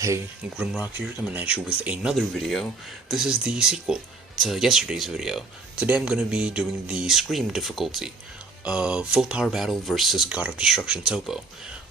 Hey, Grimrock here, coming at you with another video. This is the sequel to yesterday's video. Today I'm going to be doing the Scream difficulty, full power battle versus God of Destruction Toppo.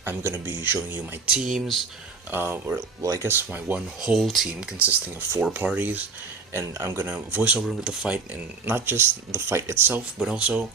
I'm going to be showing you my teams, well I guess my one whole team consisting of 4 parties, and I'm going to voice over the fight, and not just the fight itself, but also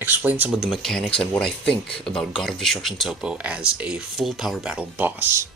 explain some of the mechanics and what I think about God of Destruction Toppo as a full power battle boss.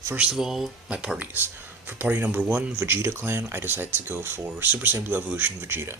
First of all, my parties. For party number 1, Vegeta Clan, I decided to go for Super Saiyan Blue Evolution Vegeta.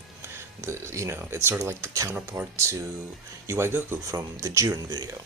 It's sort of like the counterpart to UI Goku from the Jiren video.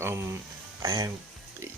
I am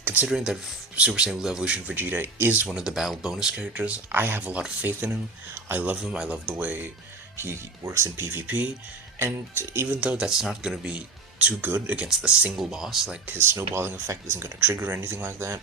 considering that Super Saiyan Blue Evolution Vegeta is one of the battle bonus characters. I have a lot of faith in him. I love him. I love the way he works in PvP. And even though that's not going to be too good against a single boss, like his snowballing effect isn't going to trigger or anything like that,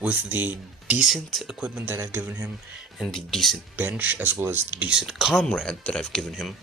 with the decent equipment that I've given him, and the decent bench, as well as the decent comrade that I've given him,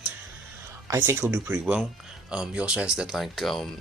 I think he'll do pretty well. He also has that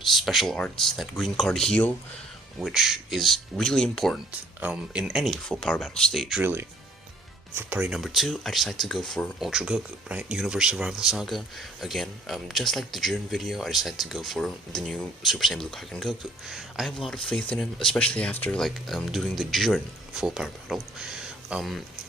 special arts, that green card heal, which is really important in any full power battle stage, really. For party number 2, I decided to go for Ultra Goku, right? Universe Survival Saga. Again, just like the Jiren video, I decided to go for the new Super Saiyan Blue Kaioken Goku. I have a lot of faith in him, especially after doing the Jiren full power battle.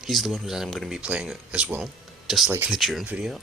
He's the one who I'm going to be playing as well, just like in the Jiren video.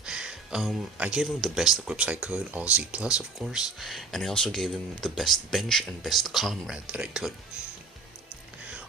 I gave him the best equips I could, all Z+, of course, and I also gave him the best bench and best comrade that I could.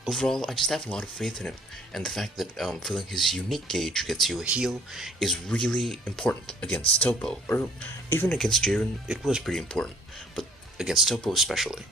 Overall, I just have a lot of faith in him, and the fact that filling his unique gauge gets you a heal is really important against Toppo, or even against Jiren, it was pretty important, but against Toppo especially.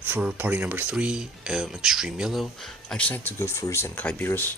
For party number 3, Extreme Yellow, I decided to go for Zenkai Beerus.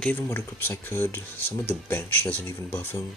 Gave him what equips I could, some of the bench doesn't even buff him,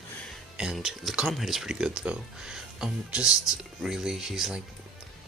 and the comrade is pretty good though. Just really, he's like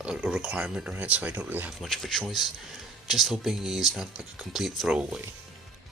a requirement, right, so I don't really have much of a choice. Just hoping he's not like a complete throwaway.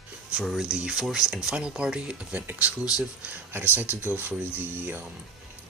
For the 4th and final party, event exclusive, I decided to go for the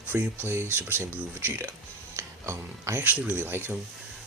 free-to-play Super Saiyan Blue Vegeta. I actually really like him.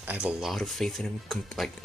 I have a lot of faith in him,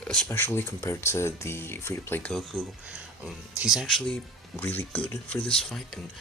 especially compared to the free-to-play Goku. He's actually really good for this fight, and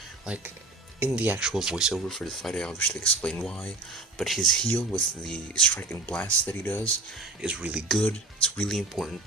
in the actual voiceover for the fight, I obviously explain why, but his heal with the strike and blast that he does is really good. It's really important.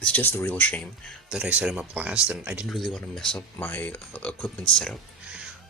It's just a real shame that I set him up last, and I didn't really want to mess up my equipment setup,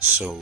so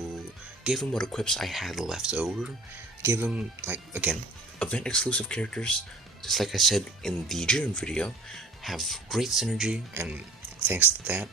gave him what equips I had left over. Gave him, again, event exclusive characters, just like I said in the Jiren video, have great synergy, and thanks to that,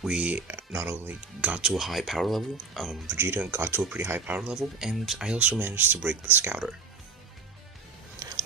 we not only got to a high power level, Vegeta got to a pretty high power level, and I also managed to break the Scouter.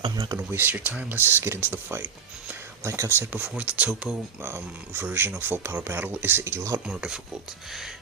I'm not gonna waste your time, let's just get into the fight. Like I've said before, the Toppo version of Full Power Battle is a lot more difficult,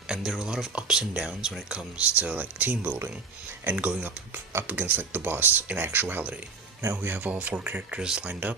and there are a lot of ups and downs when it comes to team building, and going up against the boss in actuality. Now we have all 4 characters lined up,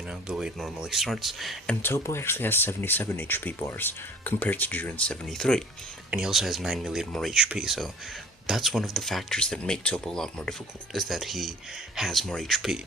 the way it normally starts, and Toppo actually has 77 HP bars, compared to Jiren's 73, and he also has 9 million more HP, so that's one of the factors that make Toppo a lot more difficult, is that he has more HP.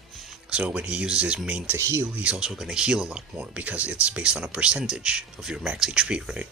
So when he uses his main to heal, he's also going to heal a lot more, because it's based on a percentage of your max HP, right?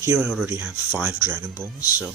Here I already have 5 Dragon Balls, so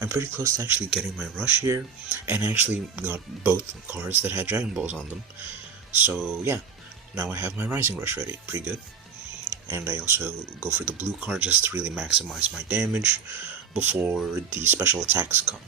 I'm pretty close to actually getting my rush here, and I actually got both cards that had Dragon Balls on them. So yeah, now I have my Rising Rush ready, pretty good. And I also go for the blue card just to really maximize my damage before the special attacks come.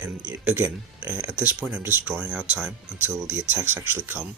And again, at this point I'm just drawing out time until the attacks actually come.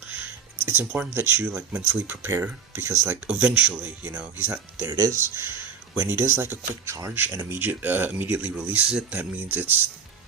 It's important that you mentally prepare, because eventually, he's not, there it is. When he does a quick charge and immediately releases it, that means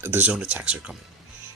the zone attacks are coming.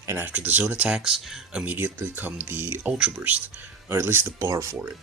And after the zone attacks, immediately come the Ultra Burst, or at least the bar for it.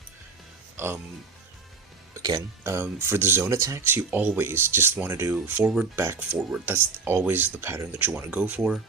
For the zone attacks, you always just want to do forward, back, forward. That's always the pattern that you want to go for.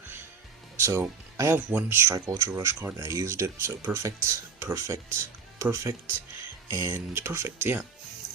So I have one Strike Ultra Rush card, and I used it, so perfect, perfect, perfect, and perfect, yeah.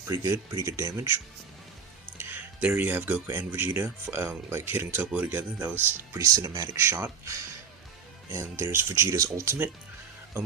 Pretty good damage. There you have Goku and Vegeta, hitting Toppo together. That was a pretty cinematic shot. And there's Vegeta's ultimate.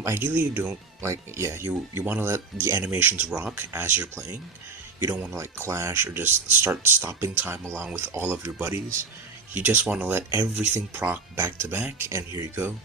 Ideally you don't, like, yeah, you want to let the animations rock as you're playing. You don't want to, like, clash or just start stopping time along with all of your buddies. You just want to let everything proc back to back, and here you go.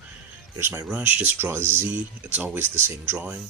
There's my rush, just draw a Z, it's always the same drawing,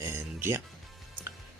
and yeah.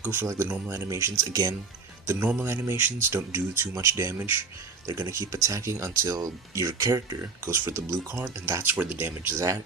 Go for, like, the normal animations. Again, the normal animations don't do too much damage. They're gonna keep attacking until your character goes for the blue card, and that's where the damage is at.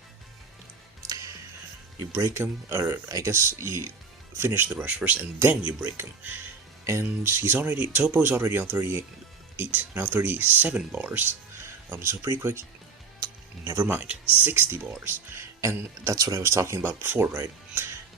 You break him, or I guess you finish the rush first, and then you break him. And Toppo's already on 38, now 37 bars. So pretty quick. Never mind, 60 bars. And that's what I was talking about before, right?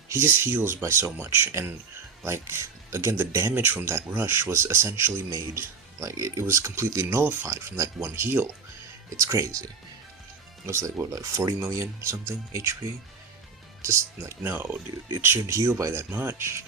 He just heals by so much, and, like, again, the damage from that rush was essentially made, like, it was completely nullified from that one heal. It's crazy. It was like, what, like 40 million something HP? Just, like, no, dude, it shouldn't heal by that much.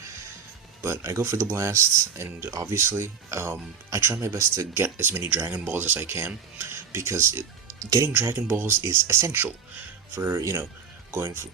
But I go for the blasts, and obviously, I try my best to get as many Dragon Balls as I can, because getting Dragon Balls is essential for, going for,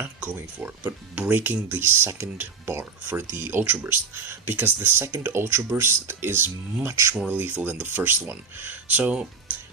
not going for, but breaking the second bar for the Ultra Burst, because the second Ultra Burst is much more lethal than the first one. So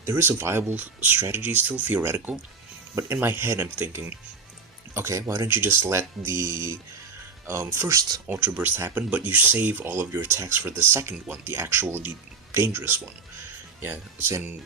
there is a viable strategy, still theoretical, but in my head I'm thinking, okay, why don't you just let the first Ultra Burst happen, but you save all of your attacks for the second one, the actual dangerous one. Yeah, then,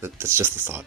that's just a thought.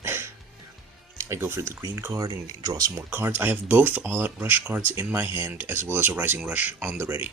I go for the green card and draw some more cards. I have both all-out rush cards in my hand, as well as a rising rush on the ready.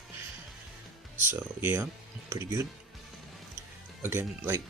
So yeah, pretty good. Again, like,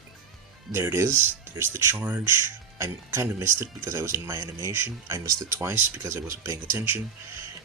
there it is. There's the charge. I kind of missed it because I was in my animation. I missed it twice because I wasn't paying attention.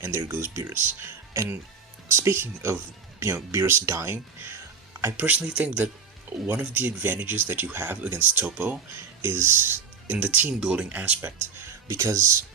And there goes Beerus. And speaking of, Beerus dying, I personally think that one of the advantages that you have against Toppo is in the team building aspect, because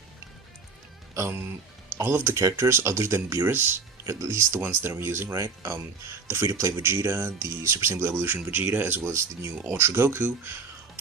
all of the characters other than Beerus, at least the ones that I'm using, right? The free-to-play Vegeta, the Super Saiyan Blue Evolution Vegeta, as well as the new Ultra Goku,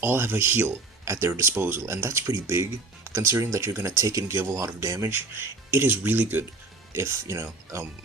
all have a heal at their disposal, and that's pretty big, considering that you're gonna take and give a lot of damage. It is really good if,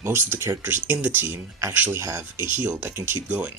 most of the characters in the team actually have a heal that can keep going.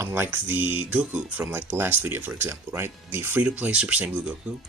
Unlike the Goku from, like, the last video, for example, right? The free-to-play Super Saiyan Blue Goku,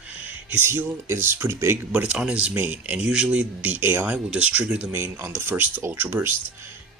his heal is pretty big, but it's on his main, and usually the AI will just trigger the main on the first Ultra Burst,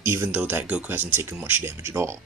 even though that Goku hasn't taken much damage at all.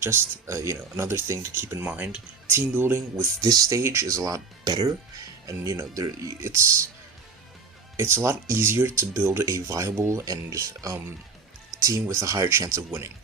Just, another thing to keep in mind, team building with this stage is a lot better, and, it's a lot easier to build a viable and, team with a higher chance of winning.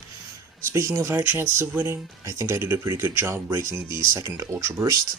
Speaking of higher chances of winning, I think I did a pretty good job breaking the second Ultra Burst.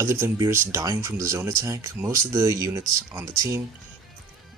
Other than Beerus dying from the zone attack, most of the units on the team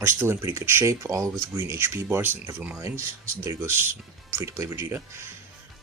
are still in pretty good shape, all with green HP bars, and never mind. So there goes free-to-play Vegeta.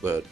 But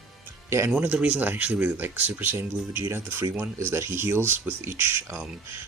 yeah, and one of the reasons I actually really like Super Saiyan Blue Vegeta, the free one, is that he heals with each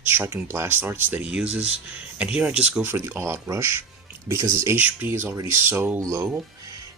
strike and blast arts that he uses. And here I just go for the all-out rush, because his HP is already so low,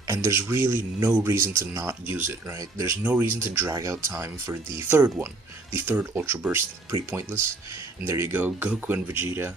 and there's really no reason to not use it, right? There's no reason to drag out time for the third one, the third Ultra Burst, pretty pointless. And there you go, Goku and Vegeta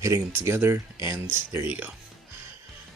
hitting them together, and there you go.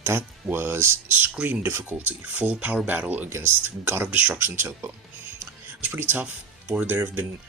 That was Scream difficulty, full power battle against God of Destruction Toppo. It was pretty tough, for there have been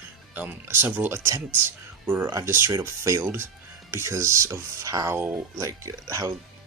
several attempts where I've just straight up failed because of how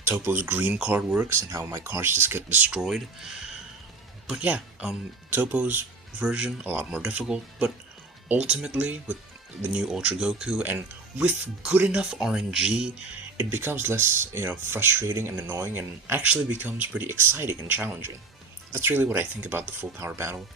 Toppo's green card works and how my cards just get destroyed. But yeah, Toppo's version, a lot more difficult, but ultimately, with the new Ultra Goku and with good enough RNG, it becomes less, frustrating and annoying, and actually becomes pretty exciting and challenging. That's really what I think about the full power battle,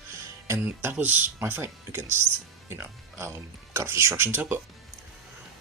and that was my fight against, God of Destruction Toppo.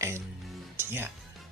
And yeah,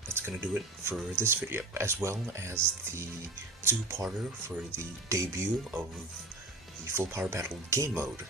that's gonna do it for this video, as well as the two-parter for the debut of the Full Power Battle game mode.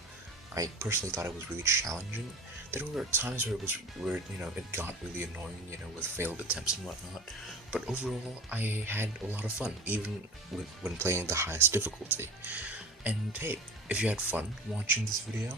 I personally thought it was really challenging. There were times where it got really annoying, with failed attempts and whatnot. But overall, I had a lot of fun, even when playing the highest difficulty. And hey, if you had fun watching this video,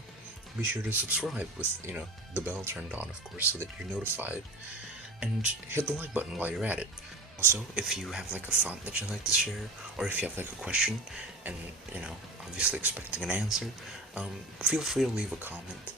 be sure to subscribe with, the bell turned on, of course, so that you're notified. and hit the like button while you're at it. Also, if you have like a thought that you'd like to share, or if you have like a question, and obviously expecting an answer, feel free to leave a comment.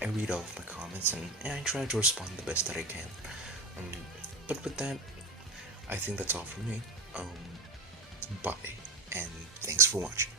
I read all of my comments, and I try to respond the best that I can. Um, but with that, I think that's all from me. Bye, and thanks for watching.